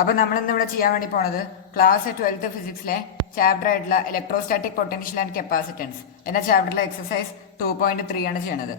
അപ്പോൾ നമ്മൾ ഇന്ന് ഇവിടെ ചെയ്യാൻ വേണ്ടി പോണത് ക്ലാസ് 12th ഫിസിക്സിലെ ചാപ്റ്റർ ആയിട്ടുള്ള ഇലക്ട്രോസ്റ്റാറ്റിക് പൊട്ടൻഷ്യൽ ആൻഡ് കപ്പാസിറ്റൻസ് എന്ന ചാപ്റ്ററിലെ എക്സസൈസ് 2.3 ആണ് ചെയ്യണത്.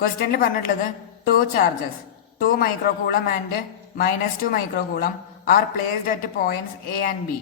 ക്വസ്റ്റ്യനിൽ പറഞ്ഞിട്ടുള്ളത് 2 charges 2 microcoulomb and -2 microcoulomb are placed at points A and B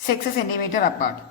6 centimetre apart.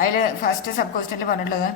അതിൽ ഫസ്റ്റ് സബ് ക്വസ്റ്റ്യനിൽ പറഞ്ഞിട്ടുള്ളത്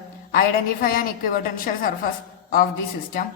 identify an equipotential surface of the system.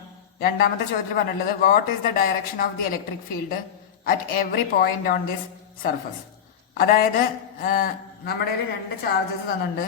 രണ്ടാമത്തെ ചോദ്യത്തിൽ പറഞ്ഞിട്ടുള്ളത് what is the direction of the electric field at every point on this surface. അതായത് നമ്മുടെ രണ്ട് charges തന്നിട്ടുണ്ട്.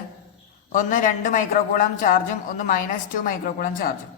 ഒന്ന് 2 മൈക്രോകൂളം ചാർജും ഒന്ന് -2 മൈക്രോകൂളം ചാർജും.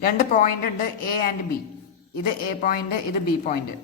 രണ്ട് പോയിന്റ് ഉണ്ട് എ ആൻഡ് ബി. ഇത് എ പോയിന്റ്, ഇത് ബി പോയിന്റ്.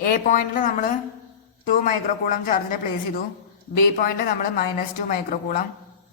എ പോയിന്റിൽ നമ്മൾ 2 മൈക്രോകൂളം ചാർജിനെ പ്ലേസ് ചെയ്തു. ബി പോയിന്റ് നമ്മൾ -2 മൈക്രോകൂളം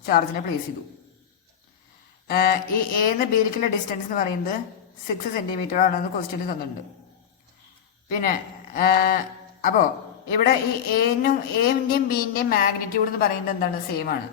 ചാർജിനെ പ്ലേസ് ചെയ്തു. ഈ എന്ന് ബിയിലേക്കുള്ള ഡിസ്റ്റൻസ് എന്ന് പറയുന്നത് 6 സെന്റിമീറ്റർ ആണെന്ന് ക്വസ്റ്റ്യനിൽ തന്നിട്ടുണ്ട്. പിന്നെ അപ്പോൾ ഇവിടെ ഈ എൻ്റെയും ബിൻ്റെയും മാഗ്നിറ്റ്യൂഡ് എന്ന് പറയുന്നത് എന്താണ്? സെയിം ആണ്.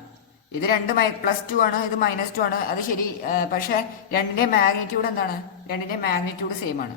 ഇത് രണ്ട് +2 ആണ്, ഇത് -2 ആണ്. അത് ശരി, പക്ഷേ രണ്ടിൻ്റെയും മാഗ്നിറ്റ്യൂഡ് എന്താണ്? രണ്ടിൻ്റെയും മാഗ്നിറ്റ്യൂഡ് സെയിം ആണ്.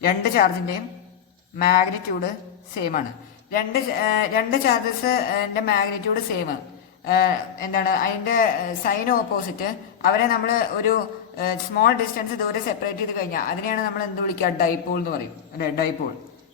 രണ്ട് ചാർജിൻ്റെയും മാഗ്നിറ്റ്യൂഡ് സെയിം ആണ്. രണ്ട് ചാർജസ് മാഗ്നിറ്റ്യൂഡ് സെയിം. എന്താണ് അതിൻ്റെ സൈൻ ഓപ്പോസിറ്റ്. അവരെ നമ്മൾ ഒരു സ്മോൾ ഡിസ്റ്റൻസ് ദൂരെ സെപ്പറേറ്റ് ചെയ്ത് കഴിഞ്ഞാൽ അതിനെയാണ് നമ്മൾ എന്ത് വിളിക്കുക? ഡൈപോൾ എന്ന് പറയും. അല്ലേ, ഡൈപോൾ.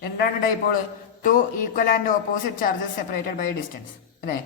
എന്താണ് dipole? 2 equal and opposite charges separated by distance. അല്ലേ,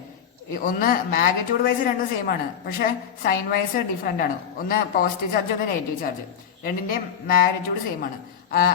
ഒന്ന് മാഗ്നിറ്റ്യൂഡ് വൈസ് രണ്ടും സെയിം ആണ്, പക്ഷേ സൈൻ വൈസ് ഡിഫറെൻ്റ് ആണ്. ഒന്ന് പോസിറ്റീവ് ചാർജ്, ഒന്ന് നെഗറ്റീവ് ചാർജ്. രണ്ടിൻ്റെയും മാഗ്നിറ്റ്യൂഡ് സെയിം ആണ്.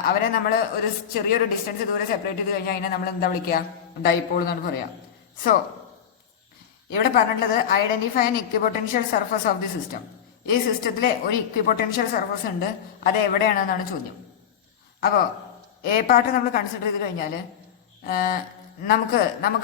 അവരെ നമ്മൾ ഒരു ചെറിയൊരു ഡിസ്റ്റൻസ് ദൂരെ സെപ്പറേറ്റ് ചെയ്ത് കഴിഞ്ഞാൽ അതിനെ നമ്മൾ എന്താ വിളിക്കുക? ഡൈപോൾ എന്നാണ് പറയുക. സോ ഇവിടെ പറഞ്ഞിട്ടുള്ളത് identify an equipotential surface of the system. ഈ സിസ്റ്റത്തിലെ ഒരു ഇക്വിപൊട്ടൻഷ്യൽ സർഫസ് ഉണ്ട്, അത് എവിടെയാണെന്നാണ് ചോദ്യം. അപ്പോൾ എ പാർട്ട് നമ്മൾ കൺസിഡർ ചെയ്ത് കഴിഞ്ഞാൽ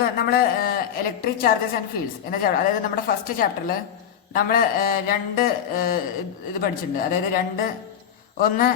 നമ്മൾ ഇലക്ട്രിക് ചാർജസ് ആൻഡ് ഫീൽഡ്സ് എന്ന ചാപ്റ്റർ, അതായത് നമ്മുടെ ഫസ്റ്റ് ചാപ്റ്ററിൽ നമ്മൾ രണ്ട് ഇത് പഠിച്ചിട്ടുണ്ട്. അതായത് ഒന്ന്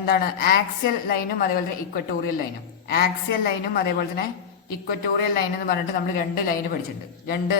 എന്താണ് ആക്സിയൽ ലൈനും അതേപോലെ തന്നെ ഇക്വറ്റോറിയൽ ലൈനും. ആക്സിയൽ ലൈനും അതേപോലെ തന്നെ ഇക്വറ്റോറിയൽ ലൈൻ എന്ന് പറഞ്ഞിട്ട് നമ്മൾ 2 ലൈന് പഠിച്ചിട്ടുണ്ട്, 2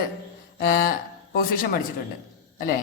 പൊസിഷൻ പഠിച്ചിട്ടുണ്ട്. അല്ലേ,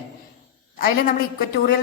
അതിൽ നമ്മൾ ഇക്വറ്റോറിയൽ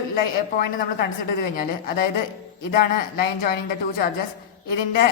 പോയിന്റ് നമ്മൾ കൺസിഡർ ചെയ്ത് കഴിഞ്ഞാൽ, അതായത് ഇതാണ് ലൈൻ ജോയിനിങ് ദ 2 ചാർജസ്. ഇതിൻ്റെ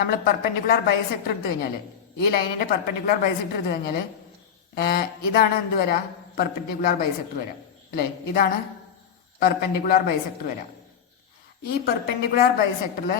നമ്മൾ പെർപെൻഡിക്കുലർ ബൈസെക്ടർ എടുത്തു കഴിഞ്ഞാൽ, ഈ ലൈനിൻ്റെ പെർപെൻഡിക്കുലർ ബൈസെക്ടർ എടുത്തു കഴിഞ്ഞാൽ ഇതാണ് എന്ത് വരാം? പെർപെൻഡിക്കുലർ ബൈസെക്ടർ വരാം. അല്ലേ, ഇതാണ് പെർപെൻഡിക്കുലർ ബൈസെക്ടർ വരാം. ഈ പെർപെൻഡിക്കുലർ ബൈസെക്ടറിൽ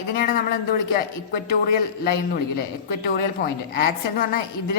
ഇതിനെയാണ് നമ്മൾ എന്ത് വിളിക്കുക? ഇക്വറ്റോറിയൽ ലൈൻ എന്ന് വിളിക്കുക. അല്ലേ, ഇക്വറ്റോറിയൽ പോയിന്റ്. ആക്സിയൽ എന്ന് പറഞ്ഞാൽ ഇതിൽ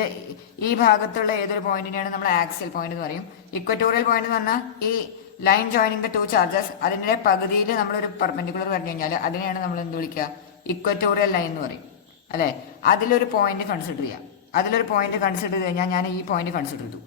ഈ ഭാഗത്തുള്ള ഏതൊരു പോയിന്റിനെയാണ് നമ്മൾ ആക്സിയൽ പോയിന്റ് എന്ന് പറയും. ഇക്വറ്റോറിയൽ പോയിന്റ് എന്ന് പറഞ്ഞാൽ ഈ ലൈൻ ജോയിനിങ് ദ 2 ചാർജസ്, അതിൻ്റെ പകുതിയിൽ നമ്മളൊരു പെർപെൻഡിക്കുലർ പറഞ്ഞു കഴിഞ്ഞാൽ അതിനെയാണ് നമ്മൾ എന്ത് വിളിക്കുക? ഇക്വറ്റോറിയൽ ലൈൻ എന്ന് പറയും. അല്ലേ, അതിലൊരു പോയിന്റ് കൺസിഡർ ചെയ്യാം. അതിലൊരു പോയിന്റ് കൺസിഡർ ചെയ്ത് കഴിഞ്ഞാൽ ഞാൻ ഈ പോയിന്റ് കൺസിഡർ ചെയ്തു,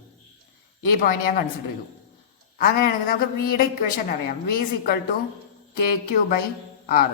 ഈ പോയിന്റ് ഞാൻ കൺസിഡർ ചെയ്തു. അങ്ങനെയാണെങ്കിൽ നമുക്ക് വിയുടെ ഇക്വേഷൻ അറിയാം. V is equal to KQ/R.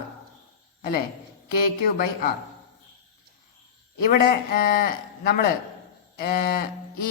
അല്ലേ, KQ/R. ഇവിടെ നമ്മൾ ഈ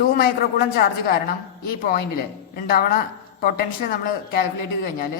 2 മൈക്രോകൂളം ചാർജ് കാരണം ഈ പോയിന്റിൽ ഉണ്ടാവണ പൊട്ടൻഷ്യൽ നമ്മൾ കാൽക്കുലേറ്റ് ചെയ്ത് കഴിഞ്ഞാൽ,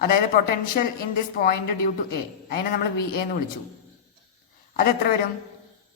അതായത് potential in this point due to A, അതിനെ നമ്മൾ VA എന്ന് വിളിച്ചു. അതെത്ര വരും?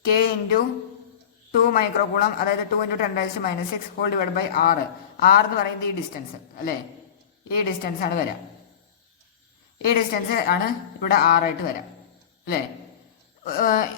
K × 2 മൈക്രോകൂളം, അതായത് 2 × 10⁻⁻⁶ whole divide by R. R എന്ന് പറയുന്നത് ഈ ഡിസ്റ്റൻസ്. അല്ലേ, ഈ ഡിസ്റ്റൻസ് ആണ് വരാം. ഈ ഡിസ്റ്റൻസ് ആണ് ഇവിടെ R ആയിട്ട് വരാം. അല്ലേ,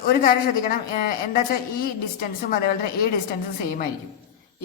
ഒരു കാര്യം ശ്രദ്ധിക്കണം. എന്താ വെച്ചാൽ ഈ ഡിസ്റ്റൻസും അതേപോലെ തന്നെ ഈ ഡിസ്റ്റൻസും സെയിം ആയിരിക്കും.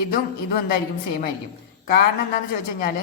ഇതും എന്തായിരിക്കും? സെയിം ആയിരിക്കും. കാരണം എന്താണെന്ന് ചോദിച്ചു കഴിഞ്ഞാൽ,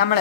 നമ്മൾ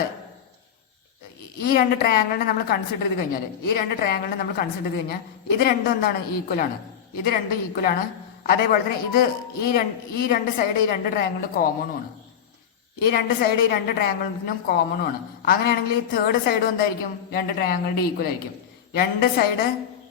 ഈ 2 ട്രയാങ്കിളിനെ നമ്മൾ കൺസിഡർ ചെയ്ത് കഴിഞ്ഞാൽ, ഇത് രണ്ടും എന്താണ്? ഈക്വൽ ആണ്. ഇത് രണ്ടും ഈക്വൽ ആണ്. അതേപോലെ തന്നെ ഈ രണ്ട് സൈഡ് ഈ 2 ട്രയാങ്കിളിന് കോമണും ആണ്. ഈ 2 സൈഡ് ഈ 2 ട്രയാങ്കിളിനും കോമണും ആണ്. അങ്ങനെയാണെങ്കിൽ ഈ തേർഡ് സൈഡും എന്തായിരിക്കും? 2 ട്രയാങ്കിളിൻ്റെ ഈക്വൽ ആയിരിക്കും. 2 സൈഡ്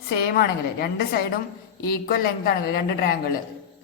സെയിം ആണെങ്കിൽ, 2 സൈഡും ഈക്വൽ ലെങ്ത് ആണെങ്കിൽ, 2 ട്രയാങ്കിൾ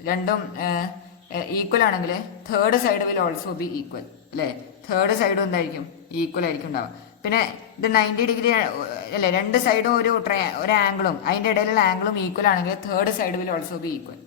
രണ്ടും ഈക്വൽ ആണെങ്കിൽ third side will also be equal. അല്ലേ, തേർഡ് സൈഡും എന്തായിരിക്കും? ഈക്വൽ ആയിരിക്കും ഉണ്ടാവുക. പിന്നെ ഇത് 90 ഡിഗ്രി അല്ലേ, 2 സൈഡും ഒരു ആംഗിളും അതിൻ്റെ ഇടയിലുള്ള ആംഗിളും ഈക്വൽ ആണെങ്കിൽ third side will also be equal.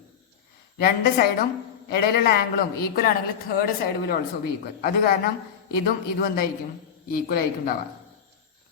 2 സൈഡും ഇടയിലുള്ള ആംഗിളും ഈക്വൽ ആണെങ്കിൽ third side will also be equal. അത് കാരണം ഇതും എന്തായിരിക്കും? ഈക്വൽ ആയിരിക്കും ഉണ്ടാവുക.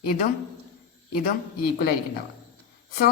ഇതും ഈക്വൽ ആയിരിക്കും ഉണ്ടാവുക. സോ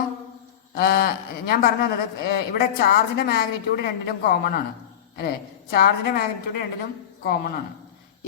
ഞാൻ പറഞ്ഞു തന്നത് ഇവിടെ ചാർജിൻ്റെ മാഗ്നിറ്റ്യൂഡ് രണ്ടിലും കോമൺ ആണ്. അല്ലേ, ചാർജിൻ്റെ മാഗ്നിറ്റ്യൂഡ് രണ്ടിലും കോമൺ ആണ്.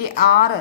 ഈ R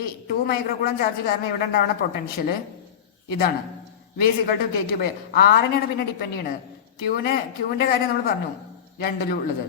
ഈ 2 മൈക്രോകൂളം ചാർജ് കാരണം ഇവിടെ ഉണ്ടാവുന്ന പൊട്ടൻഷ്യൽ ഇതാണ് V is equal to K Q by ആറിനെയാണ് പിന്നെ ഡിപ്പെൻഡ് ചെയ്യണത്. ക്യൂവിൻ്റെ കാര്യം നമ്മൾ പറഞ്ഞു രണ്ടിലും ഉള്ളത്,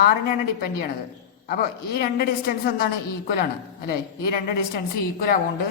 ആറിനെയാണ് ഡിപ്പെൻഡ് ചെയ്യണത്. അപ്പോൾ ഈ രണ്ട് ഡിസ്റ്റൻസ് എന്താണ് ഈക്വൽ ആണ് അല്ലേ? ഈ രണ്ട് ഡിസ്റ്റൻസ് ഈക്വൽ ആവുകൊണ്ട്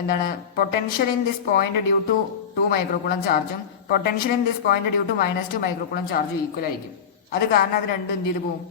എന്താണ് potential in this point due to 2 microcoulomb ചാർജും potential in this point due to -2 microcoulomb ചാർജും ഈക്വൽ ആയിരിക്കും. അത് കാരണം അത് രണ്ടും എന്ത് ചെയ്ത് പോകും,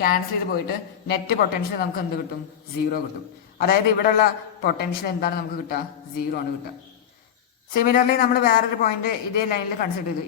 ക്യാൻസൽ ചെയ്ത് പോയിട്ട് നെറ്റ് പൊട്ടൻഷ്യൽ നമുക്ക് എന്ത് കിട്ടും, 0 കിട്ടും. അതായത് ഇവിടെയുള്ള പൊട്ടൻഷ്യൽ എന്താണ് നമുക്ക് കിട്ടുക, 0 ആണ് കിട്ടുക. സിമിലർലി നമ്മൾ വേറൊരു പോയിന്റ് ഇതേ ലൈനിൽ കൺസിഡർ ചെയ്തു.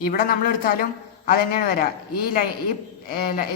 ഇവിടെ നമ്മൾ എടുത്താലും അത് തന്നെയാണ് വരിക. ഈ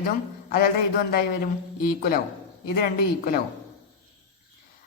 ഇതും അതുപോലെ ഇതും എന്തായി വരും, ഈക്വൽ ആവും. ഇത് രണ്ടും ഈക്വൽ ആവും.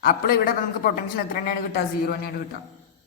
അപ്പോൾ ഇവിടെ നമുക്ക് പൊട്ടൻഷ്യൽ എത്ര തന്നെയാണ് കിട്ടുക, 0 തന്നെയാണ് കിട്ടുക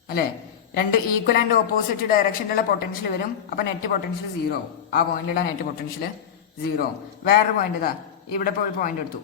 അല്ലേ? രണ്ട് ഈക്വൽ ആൻഡ് ഓപ്പോസിറ്റ് ഡയറക്ഷനിലുള്ള പൊട്ടൻഷ്യൽ വരും. അപ്പോൾ നെറ്റ് പൊട്ടൻഷ്യൽ 0 ആവും. ആ പോയിന്റിലുള്ള നെറ്റ് പൊട്ടൻഷ്യൽ 0 ആവും. വേറൊരു പോയിന്റ് ഇതാ, ഇവിടെ ഇപ്പോൾ ഒരു പോയിന്റ് എടുത്തു.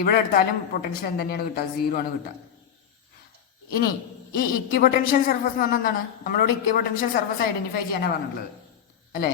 ഇവിടെ എടുത്താലും പൊട്ടൻഷ്യൽ എന്ത് തന്നെയാണ് കിട്ടുക, 0 ആണ് കിട്ടുക. ഇനി ഈ ഇക്വിപൊട്ടൻഷ്യൽ സർഫസ് എന്ന് പറഞ്ഞാൽ എന്താണ്, നമ്മളോട് ഇക്വിപൊട്ടൻഷ്യൽ സർഫസ് ഐഡന്റിഫൈ ചെയ്യാനാണ് പറഞ്ഞിട്ടുള്ളത് അല്ലേ?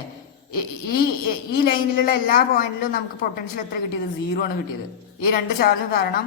ഈ ലൈനിലുള്ള എല്ലാ പോയിന്റിലും നമുക്ക് പൊട്ടൻഷ്യൽ എത്ര കിട്ടിയത്, 0 ആണ് കിട്ടിയത്. ഈ രണ്ട് ചാർജും കാരണം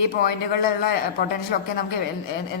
ഈ പോയിന്റുകളിലുള്ള പൊട്ടൻഷ്യൽ ഒക്കെ നമുക്ക്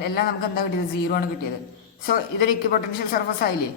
എല്ലാം നമുക്ക് എന്താ കിട്ടിയത്, 0 ആണ് കിട്ടിയത്. സോ ഇതൊരു ഇക്വിപൊട്ടൻഷ്യൽ സർഫസ് ആയില്ലേ?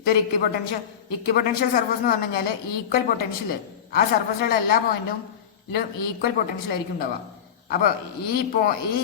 ഇതൊരു ഇക്വിപൊട്ടൻഷ്യൽ സർഫസ് എന്ന് പറഞ്ഞു കഴിഞ്ഞാൽ ഈക്വൽ പൊട്ടൻഷ്യൽ, ആ സർഫസിലുള്ള എല്ലാ പോയിന്റിലും ഈക്വൽ പൊട്ടൻഷ്യൽ ആയിരിക്കും ഉണ്ടാവുക. അപ്പോൾ ഈ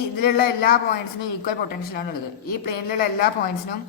ഇതിലുള്ള എല്ലാ പോയിന്റ്സിനും ഈക്വൽ പൊട്ടൻഷ്യലാണ് ഉള്ളത്. ഈ പ്ലെയിനിലുള്ള എല്ലാ പോയിന്റ്സിനും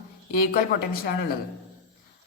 ഈക്വൽ പൊട്ടൻഷ്യലാണ് ഉള്ളത്.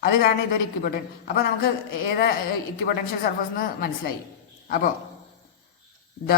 അത് കാരണം ഇതൊരു അപ്പോൾ നമുക്ക് ഏതാ ഇക്വിപൊട്ടൻഷ്യൽ സർഫസ് എന്ന് മനസ്സിലായി. അപ്പോൾ the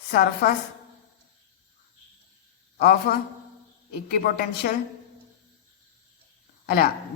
surface of equipotential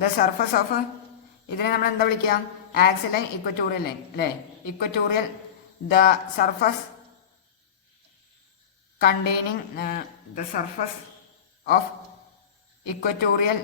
the surface of ഇതിനെ നമ്മൾ എന്താ വിളിക്കുക, ആക്സിൽ ലൈൻ, ഇക്വറ്റോറിയൽ ലൈൻ അല്ലേ? Equatorial the surface containing the surface of equatorial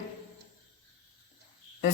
the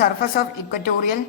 surface of equatorial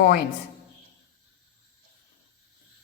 points.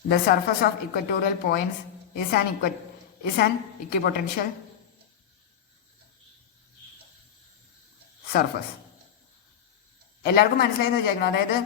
The surface of equatorial points is an equipotential surface. എല്ലാവർക്കും മനസ്സിലായെന്ന് വിചാരിക്കണം. അതായത്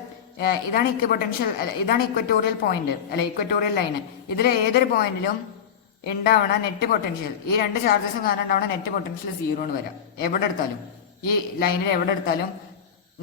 ഇതാണ് ഇക്വിപൊട്ടൻഷ്യൽ, ഇതാണ് ഇക്വറ്റോറിയൽ പോയിന്റ് അല്ലെ, ഇക്വറ്റോറിയൽ ലൈന്. ഇതിൽ ഏതൊരു പോയിന്റിലും ഉണ്ടാവണ നെറ്റ് പൊട്ടൻഷ്യൽ, ഈ രണ്ട് ചാർജസും കാരണം ഉണ്ടാവണ നെറ്റ് പൊട്ടൻഷ്യൽ 0 ആണ് വരാം. എവിടെ എടുത്താലും ഈ ലൈനിൽ എവിടെ എടുത്താലും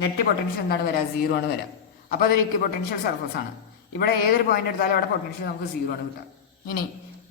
നെറ്റ് പൊട്ടൻഷ്യൽ എന്താണ് വരാം, 0 ആണ് വരാം. അപ്പോൾ അതൊരു ഇക്വിപൊട്ടൻഷ്യൽ സർഫസ് ആണ്. ഇവിടെ ഏതൊരു പോയിന്റ് എടുത്താലും അവിടെ പൊട്ടൻഷ്യൽ നമുക്ക് 0 ആണ് കിട്ടുക. ഇനി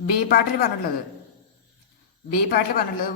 ബി പാർട്ടിൽ പറഞ്ഞിട്ടുള്ളത്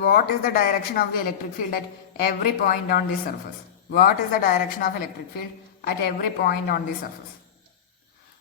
what is the direction of the electric field at every point on this surface. What is the direction of electric field at every point on the surface.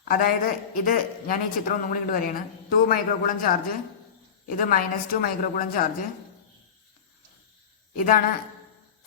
അതായത് ഇത് ഞാൻ ഈ ചിത്രം ഒന്നും കൂടി ഇങ്ങോട്ട് വരികയാണ്. 2 മൈക്രോകൂളം ചാർജ്, ഇത് -2 മൈക്രോകൂളം ചാർജ്, ഇതാണ്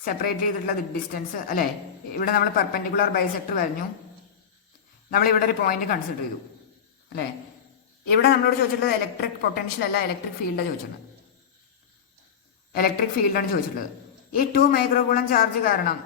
സെപ്പറേറ്റ് ചെയ്തിട്ടുള്ള ഡിസ്റ്റൻസ് അല്ലേ? ഇവിടെ നമ്മൾ പെർപെൻഡിക്കുലർ ബൈസെക്ടർ വരഞ്ഞു. നമ്മളിവിടെ ഒരു പോയിന്റ് കൺസിഡർ ചെയ്തു അല്ലേ? ഇവിടെ നമ്മളോട് ചോദിച്ചിട്ടുള്ളത് ഇലക്ട്രിക് പൊട്ടൻഷ്യൽ അല്ല, ഇലക്ട്രിക് ഫീൽഡാണ് ചോദിച്ചിട്ടുള്ളത്. ഇലക്ട്രിക് ഫീൽഡാണ് ചോദിച്ചിട്ടുള്ളത്. ഈ 2 മൈക്രോകൂളം ചാർജ് കാരണം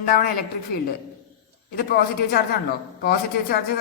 ഉണ്ടാവുന്ന ഇലക്ട്രിക് ഫീൽഡ്, ഇത് പോസിറ്റീവ് ചാർജ് ആണല്ലോ. പോസിറ്റീവ് ചാർജ്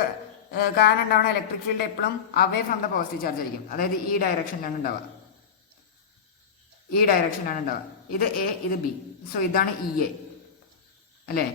കാരണം ഉണ്ടാവുന്ന ഇലക്ട്രിക് ഫീൽഡ് എപ്പോഴും away from the positive charge ആയിരിക്കും. അതായത് ഈ ഡയറക്ഷനിലാണ് ഉണ്ടാവുക. ഇത് എ, ഇത് ബി. സോ ഇതാണ് ഇ എ അല്ലേ?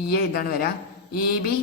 ഇ എ ഇതാണ് വരാം. ഇ ബി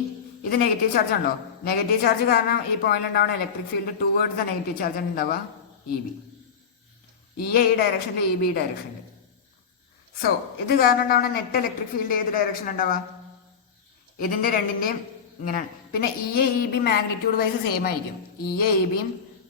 ഇത് നെഗറ്റീവ് ചാർജ് ആണല്ലോ. നെഗറ്റീവ് ചാർജ് കാരണം ഈ പോയിന്റിൽ ഉണ്ടാവുന്ന electric field towards the negative charge ആണ് ഉണ്ടാവുക, ഇ ബി. ഇ എ ഈ ഡയറക്ഷനിൽ, ഇ ബി ഈ ഡയറക്ഷനിൽ. സോ ഇത് കാരണം ഉണ്ടാവുന്ന നെറ്റ് ഇലക്ട്രിക് ഫീൽഡ് ഏത് ഡയറക്ഷനിൽ ഉണ്ടാവുക, ഇതിൻ്റെ രണ്ടിൻ്റെയും ഇങ്ങനെയാണ്. പിന്നെ E A E B magnitude wise same ആയിരിക്കും. ഇ എ ഇ ബിയും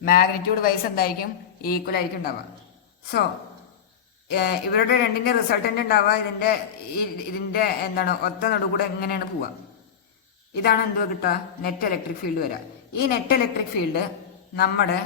മാഗ്നിറ്റ്യൂഡ് വൈസ് എന്തായിരിക്കും, ഈക്വൽ ആയിരിക്കും ഉണ്ടാവുക. സോ ഇവരുടെ രണ്ടിൻ്റെ റിസൾട്ടൻ്റ് ഉണ്ടാവുക ഇതിൻ്റെ എന്താണ് ഒത്ത നടുകൂടെ എങ്ങനെയാണ് പോവുക. ഇതാണ് എന്തുവാ കിട്ടുക, നെറ്റ് ഇലക്ട്രിക് ഫീൽഡ് വരിക. ഈ നെറ്റ് ഇലക്ട്രിക് ഫീൽഡ് നമ്മുടെ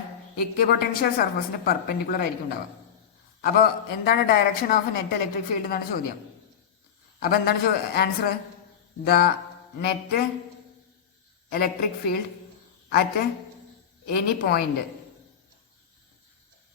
ഇക്വിപൊട്ടൻഷ്യൽ സർഫസിന് പെർപെൻഡിക്കുലർ ആയിരിക്കും ഉണ്ടാവുക. അപ്പോൾ എന്താണ് direction of net electric field എന്നാണ് ചോദ്യം. അപ്പോൾ എന്താണ് answer, the net electric field at any point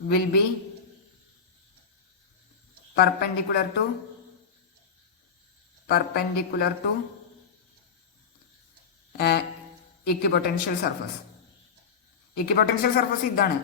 will be perpendicular to equipotential surface. Equipotential surface ഇതാണ്.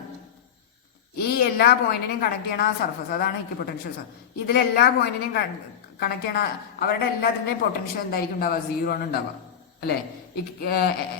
ഈ എല്ലാ പോയിന്റിനെയും കണക്ട് ചെയ്യണ ആ സർഫസ്, അതാണ് ഇക്വിപൊട്ടൻഷ്യൽ സർഫസ്. ഇതിലെല്ലാ പോയിന്റിനെയും കണക്ട് ചെയ്യണ അവരുടെ എല്ലാത്തിൻ്റെയും പൊട്ടൻഷ്യൽ എന്തായിരിക്കും ഉണ്ടാവുക, 0 ആണ് ഉണ്ടാവുക അല്ലേ?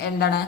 എന്താണ്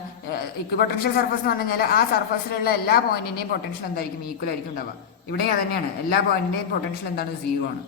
ഇക്വിപൊട്ടൻഷ്യൽ സർഫസ് എന്ന് പറഞ്ഞു കഴിഞ്ഞാൽ ആ സർഫസിലുള്ള എല്ലാ പോയിന്റിന്റെയും പൊട്ടൻഷ്യൽ എന്തായിരിക്കും? ഈക്വൽ ആയിരിക്കും ഉണ്ടാവുക. ഇവിടെയും അത് തന്നെയാണ്, എല്ലാ പോയിന്റിന്റെയും പൊട്ടൻഷ്യൽ എന്താണ്? 0 ആണ്.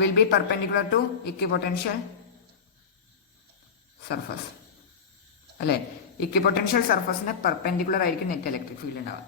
Will be perpendicular to equipotential surface അല്ലേ? ഇക്വിപൊട്ടൻഷ്യൽ സർഫസിന് പെർപെൻഡിക്കുലർ ആയിരിക്കും നെറ്റ് ഇലക്ട്രിക് ഫീൽഡ് ഉണ്ടാവുക.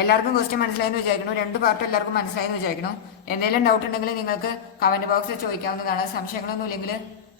എല്ലാവർക്കും ക്വസ്റ്റ്യൻ മനസ്സിലായെന്ന് വിചാരിക്കുന്നു. 2 പാർട്ടും എല്ലാവർക്കും മനസ്സിലായെന്ന് വിചാരിക്കുന്നു. എന്തെങ്കിലും ഡൗട്ട് ഉണ്ടെങ്കിൽ നിങ്ങൾക്ക് കമന്റ് ബോക്സിൽ ചോദിക്കാവുന്നതാണ്. സംശയങ്ങളൊന്നും ഇല്ലെങ്കിൽ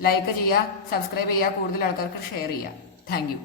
ലൈക്ക് ചെയ്യുക, സബ്സ്ക്രൈബ് ചെയ്യുക, കൂടുതൽ ആൾക്കാർക്ക് ഷെയർ ചെയ്യുക. താങ്ക്